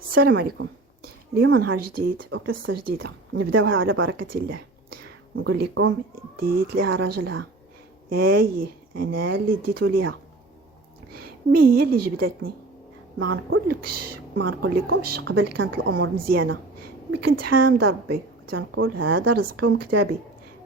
السلام عليكم. اليوم نهار جديد وقصة جديدة نبداوها على بركة الله. نقول لكم ديت ليها راجلها. ايه انا اللي ديتو ليها. مي هي اللي جبدتني. ما نقول لكمش قبل كانت الامور مزيانه. مي كنت حامده ربي وتنقول هذا رزقي ومكتابي.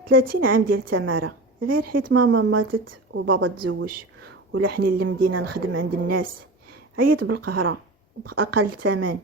30 عام ديال تماره غير حيت ماما ماتت وبابا تزوج ولحني للمدينه نخدم عند الناس. عيط بالقهره وباقل ثمن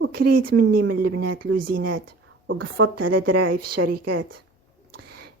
وكريت مني من البنات لوزينات وقفضت على دراعي في الشركات.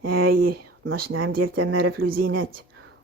12 عام ديال تماره في لوزينات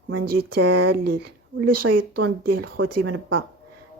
وما نجي تا الليل واللي شيطون ديه لخوتي من با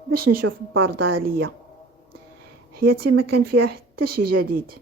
باش نشوف بارضة عليا. حياتي ما كان فيها حتى شي جديد،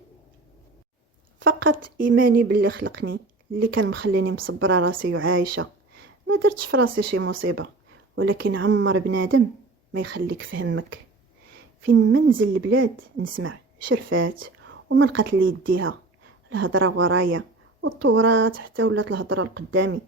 فقط ايماني باللي خلقني اللي كان مخليني مصبره راسي وعايشه. ما درتش في راسي شي مصيبه، ولكن عمر بنادم ما يخليك في همك. فين منزل البلاد نسمع شرفات وما لقات لي يديها الهضره ورايا والطورات حتى ولات الهضره لقدامي.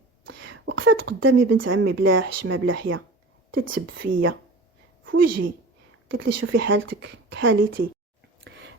وقفات قدامي بنت عمي بلا حشمه بلا حياه تتسب فيا في وجهي. قالت لي شوفي حالتك كحالتي،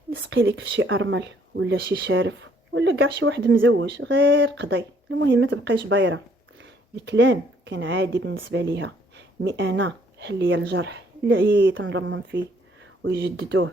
نسقي لك في شي ارمل ولا شي شارف ولا كاع شي واحد مزوج غير قضي، المهم ما تبقيش بايره. الكلام كان عادي بالنسبه ليها، مي انا حل ليا الجرح اللي عييت نرمم فيه ويجددوه.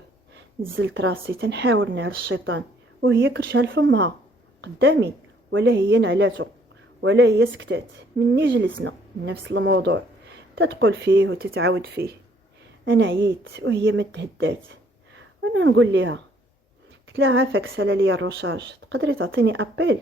نزلت راسي تنحاول نعل الشيطان وهي كرشها لفمها قدامي، ولا هي نعلاتو ولا هي سكتات. مني جلسنا نفس الموضوع تتقول فيه وتتعاود فيه. انا عييت وهي ما تهدات. وانا نقول ليها قلت لها عافاك سالا ليا الروشاج تقدري تعطيني ابيل؟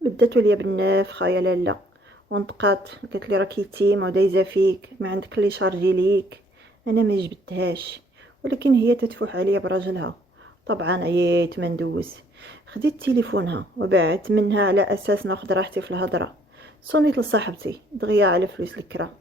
بداتو ليا بالنفخه يا لالا ونطقات. قالت لي راكي تيمه ودايزه فيك ما عندك اللي شارجي ليك. انا ما جبدتهاش، ولكن هي تتفوح عليا براجلها. طبعا عييت ما ندوز. خديت تليفونها وبعت منها على اساس ناخذ راحتي في الهضره. صونيت لصاحبتي دغيا على فلوس الكرا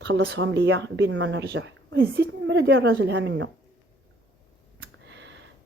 تخلصهم ليا بين ما نرجع، وهزيت النمره ديال راجلها منه.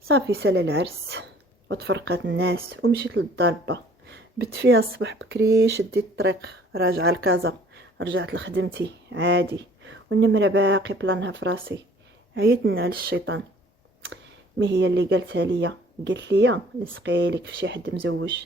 صافي سالا العرس وتفرقات الناس ومشيت للضربه. بت فيها الصبح بكري شديت الطريق راجعه لكازا. رجعت لخدمتي عادي والنمره باقي بلانها في راسي. عييت على الشيطان. مي هي اللي قالتها ليا، قالت ليا نسقيلك في شي حد مزوج.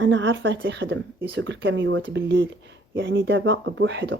انا عارفه تيخدم يسوق الكاميوات بالليل، يعني دابا بوحدو.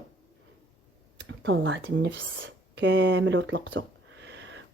طلعت النفس كامل وطلقته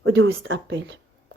ودوزت ابيل.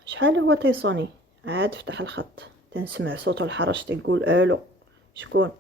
شحال هو تيصوني عاد فتح الخط تنسمع صوته الحرش تيقول الو شكون.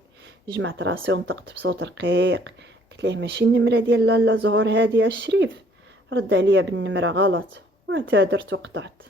جمعت راسي ونطقت بصوت رقيق. قلت ليه ماشي النمره ديال لالا زهور هادي الشريف؟ رد عليا بالنمره غلط واعتذرت وقطعت.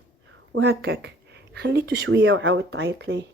وهكاك خليته شويه وعاودت عيط ليه.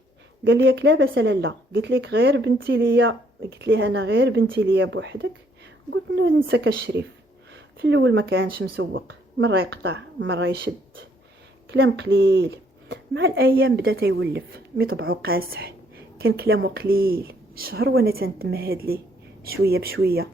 قال لي لا باس لالا. قلت لك غير بنتي ليا، قلت ليه انا غير بنتي ليا بوحدك. قلت له نساك الشريف. في الاول ما كانش مسوق، مره يقطع مره يشد كلام قليل. مع الايام بدا تيولف مي طبعو قاسح. كان كلامه قليل شهر وانا تنتمهد ليه شويه بشويه.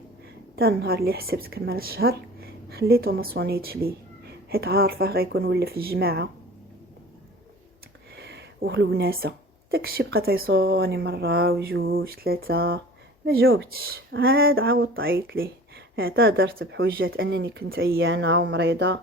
تا النهار اللي حسبت كمل الشهر خليته ما صونيتش ليه، حيت عارفه غيكون ولف الجماعه والوناسه. داكشي بقى تيصوني مره وجوج ثلاثه ما جاوبتش. عاد عاودت عيط ليه، اعتذرت بحجه انني كنت عيانه ومريضه.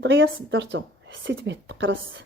دغيا صدرته حسيت به تقرص.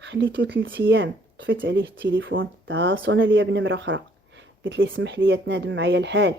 خليته 3 ايام طفيت عليه التليفون تا صونا ليا بنمره اخرى. قلت ليه اسمح لي تنادم معايا الحال،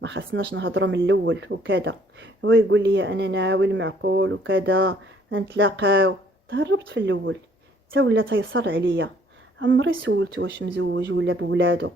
ما خصناش نهضروا من الاول وكذا. هو يقول لي انا ناوي المعقول وكذا نتلاقاو. تهربت في الاول تا ولا تيصر عليا. عمري سولته واش مزوج ولا بولادو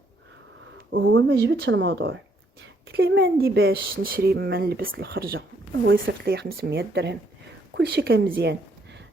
وهو ما جبدش الموضوع. قلت ليه ما عندي باش نشري ما نلبس الخرجه. هو يصيفط لي 500 درهم. كلشي كان مزيان.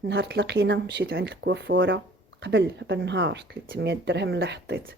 نهار تلاقينا مشيت عند الكوافوره قبل بنهار 300 درهم اللي حطيت.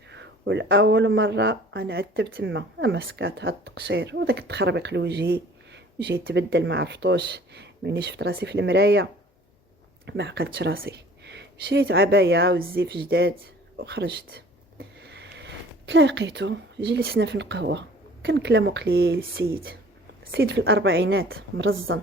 والاول مره انا عتبت تما مسكات هاد التقشير وداك التخربيق لوجهي. وجهي تبدل ما عرفتوش. ملي شفت راسي في المرايه ما عقلتش راسي. شريت عبايه والزيف جداد وخرجت. تلاقيتو جلسنا في القهوه. كان كلامو قليل. السيد في الاربعينات مرزن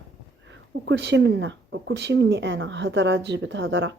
وكل شيء منا وكل شيء مني. انا هضره جبت هضره.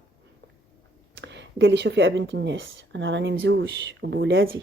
قال لي شوفي يا بنت الناس، انا راني مزوج وبولادي،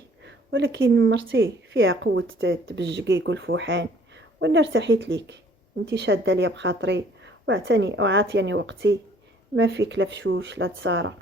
ولكن مرتي فيها قوه تبجقيك والفوحان وانا ارتحيت ليك. انتي شاده ليا بخاطري وعطاني وعاطياني وقتي. ما فيك لا فشوش لا تصارى.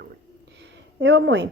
ايوا المهم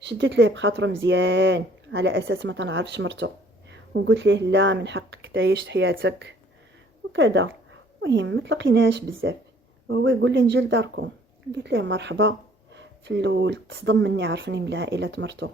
شديت ليه بخاطره مزيان على اساس ما تنعرفش مرتو، وقلت ليه لا من حقك تعيش حياتك وكذا. المهم ما تلاقيناش بزاف، وهو يقول لي نجي لداركم. قلت ليه مرحبا. في الاول تصدم مني عرفني من عائله مرتو،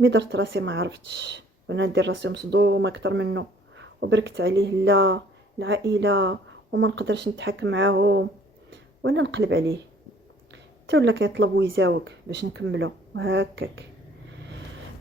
مي درت راسي ما عرفتش وانا ندير راسي مصدوم اكثر منه، وبركت عليه لا العائله وما نقدرش نتحكم معاهم، وانا نقلب عليه حتى ولا كيطلب ويزاوق باش نكملو وهكاك.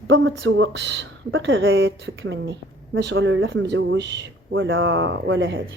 با ما تسوقش باقي غير تفك مني، ما شغلو لا في مزوج ولا هادي.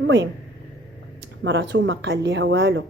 المهم مراتو ما قال ليها والو،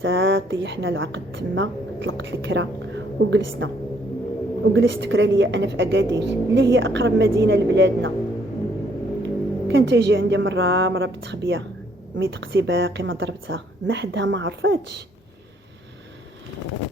تا طيحنا العقد تما، طلقت الكرا وجلسنا. وجلست كرا ليا انا في اكادير اللي هي اقرب مدينه لبلادنا. كانت تيجي عندي مره بالتخبيه، ميتقتي باقي ما ضربتها، ما حدها ما عرفاتش.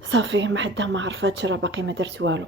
صافي ما حدها ما عرفاتش، راه باقي ما درت والو.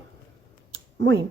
المهم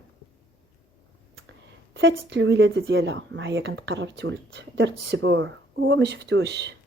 فاتت الولاده ديالها معايا، كنت قربت تولد، درت اسبوع وهو ما شفتوش،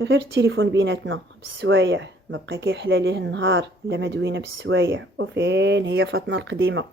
غير التليفون بيناتنا بالسوايع، ما بقى كيحلى ليه النهار الا ما دوينا بالسوايع. وفين هي فاطمه القديمه،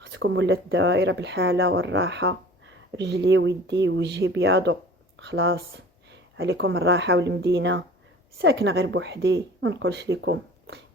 اختكم ولات دايره بالحاله والراحه، رجلي ويدي ووجهي بياضو، خلاص عليكم الراحه والمدينه. ساكنه غير بوحدي، ما نقولش لكم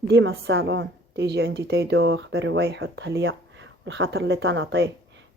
ديما الصالون تيجي عندي تيدوخ بالروايح والطهليه والخاطر اللي تنعطيه.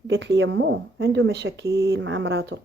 قالت لي يمو عنده مشاكل مع مراته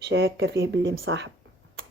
وشاكه فيه باللي مصاحب.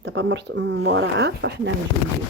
دابا مورا عارفه حنا مجوجين،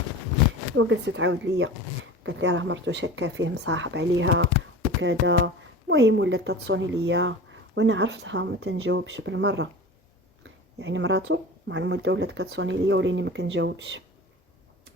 وجلست تعاود ليا قالت لي راه مرتو شاكه فيه مصاحب عليها وكذا. المهم ولات تتصوني ليا وانا عرفتها ما تنجاوبش بالمره، يعني مراتو مع المده ولات كتصوني ليا ولاني ما كنجاوبش.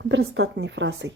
برزطاتني في راسي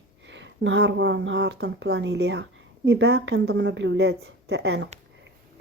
نهار ورا نهار تنبلاني ليها، مي باقي نضمن بالولاد تا انا.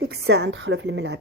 ديك الساعه ندخلو في الملعب،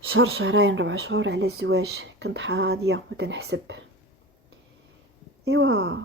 شهر شهرين 4 شهور على الزواج، كنت حاضيه وتنحسب. ايوا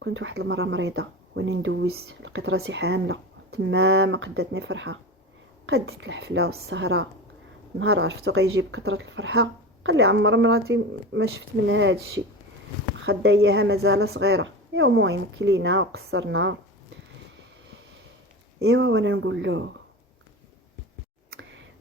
كنت واحد المره مريضه وانا ندوز، لقيت راسي حامله تماما، قدتني فرحه، قدت الحفله والسهره. نهار عرفتو غيجيب كثره الفرحه قال لي عمر مراتي ما شفت منها هذا الشيء، خدا اياها مازال صغيره. ايوا المهم كلينا وقصرنا. ايوا وانا نقول له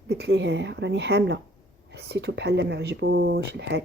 قلت ليه راني حامله، حسيتو بحال ما عجبوش الحال.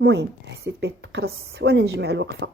المهم حسيت بيه تقرص وانا نجمع الوقفه،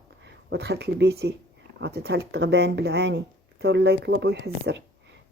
ودخلت لبيتي عطيتها للتغبان بالعاني حتى ولا يطلب ويحزر.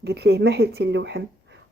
قلت ليه ما حيلتي اللوحم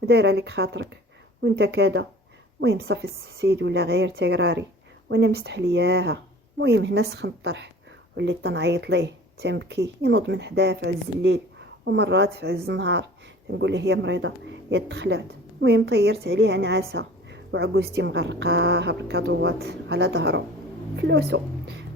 ودايره لك خاطرك وانت كذا. المهم صافي السيد ولا غير تيراري وانا مستحلياها. المهم هنا سخن الطرح وليت تنعيط ليه تنبكي، ينوض من حداه في عز الليل ومرات في عز النهار، تنقول له هي مريضه يا تخلعت. المهم طيرت عليها نعاسه وعجوزتي مغرقاها بالكادوات على ظهره فلوسو.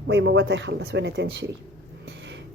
المهم هو تيخلص وانا تنشري،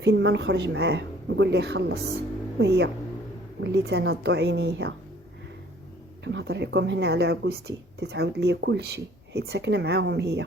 فين ما نخرج معاه نقول ليه خلص، وهي وليت انا ضو عينيها. كنهضر لكم هنا على عجوزتي تتعاود ليا كل شيء، حيت ساكنه معاهم هي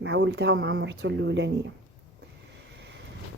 مع ولدها ومع مرتو الاولانيه.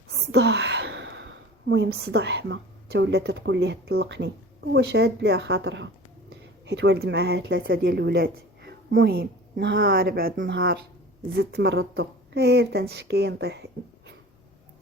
صداح. المهم الصداع حما تا ولات تقول ليه طلقني، هو شاد ليها خاطرها حيت والد معاها 3 ديال الولاد. المهم نهار بعد نهار زدت مرضتو، غير تنشكي نطيح،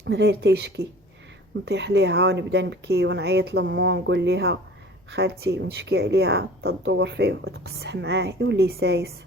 غير تيشكي نطيح ليها ونبدا نبكي ونعيط لامو ونقول ليها خالتي ونشكي عليها تدور فيه وتقصح معاه يولي سايس،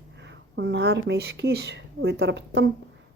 والنهار ما يشكيش ويضرب الطم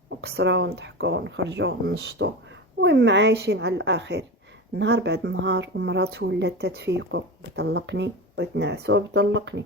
وقصرة ونضحكوا ونخرجوا ونشطوا. المهم عايشين على الاخر نهار بعد نهار. ومراته ولات تتفيقو بطلقني وتنعسو بطلقني،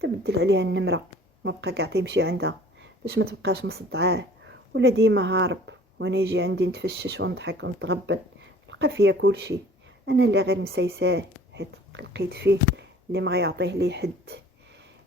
تبدل عليها النمره، ما بقى كاع تيمشي عندها باش ما تبقاش مصدعاه، ولا ديما هارب وانا يجي عندي نتفشش ونضحك ونتغبن. لقى فيا كلشي، انا اللي غير مسيساه حيت لقيت فيه اللي ما غيعطيه لي حد.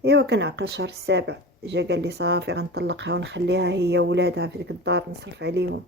ايوا كنعقل الشهر السابع جا قال لي صافي غنطلقها ونخليها هي وولادها في ديك الدار نصرف عليهم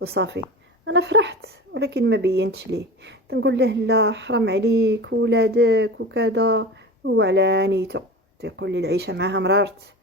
وصافي. انا فرحت ولكن ما بينتش ليه، تنقول له لا حرام عليك ولادك وكذا، هو على نيته تيقول لي العيشه معاها مرارت.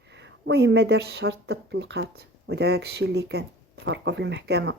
المهم ما دارش شهر طلقات، وداك الشيء اللي كان تفرقوا في المحكمه.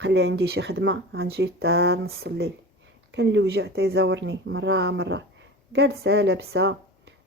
قال لي عندي شي خدمه غنجي حتى نص الليل، كان الوجع تيزاورني مره جالسه لابسه.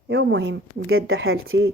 ايوا المهم قاده حالتي.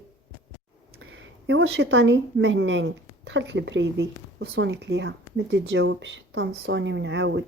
ايوا الشيطاني ما هناني، دخلت البريفي وصونيت ليها ما تجاوبش، طنصوني ونعاود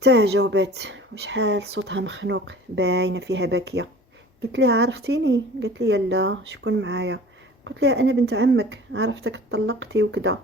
تا جاوبات وشحال صوتها مخنوق باينه فيها باكيه. قلت لها عرفتيني؟ قالت لي لا، شكون معايا؟ قلت لها انا بنت عمك، عرفتك طلقتي وكذا،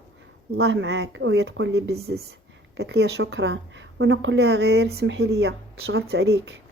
الله معاك. وهي تقول لي بزز. قالت لي شكرا، وانا نقول لها غير سمحي لي تشغلت عليك.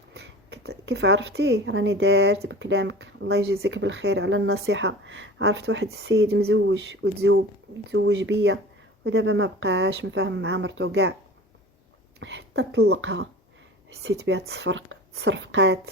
كيف عرفتي؟ راني دارت بكلامك، الله يجزيك بالخير على النصيحه. عرفت واحد السيد مزوج وتزوج بيا، ودابا ما بقاش مفاهم مع مرتو كاع، حتى طلقها. حسيت بها تصرفقات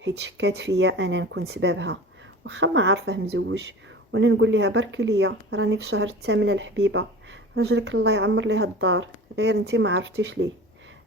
حيت شكات فيا انا نكون سببها، واخا ما عارفه مزوج. وانا نقول لها بركي ليا راني في شهر الثامن الحبيبه، رجلك الله يعمر ليها الدار، غير انتي ما عرفتيش ليه.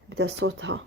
بدا صوتها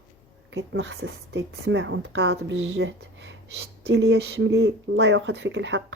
كيتنخسس تسمع ونتقاط بالجهد. شتي ليا الشملي، الله ياخذ فيك الحق.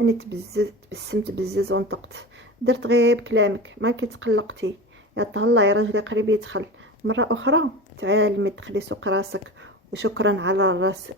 انا تبسمت بزز ونطقت. درت غير بكلامك ما كتقلقتي. يا طهلا يا راجلي قريب يدخل مره اخرى، تعالي تدخلي سوق راسك. وشكرا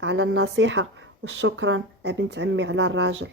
على النصيحه، وشكرا بنت عمي على الراجل.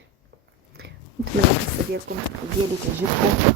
نتمنى القصه ديالكم ديالي تعجبكم،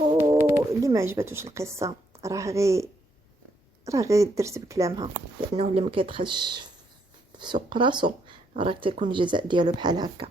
واللي ما عجبتوش القصه راه غير درت بكلامها، لانه اللي ما كيدخلش في سوق راسو راه تيكون الجزاء ديالو بحال هكا.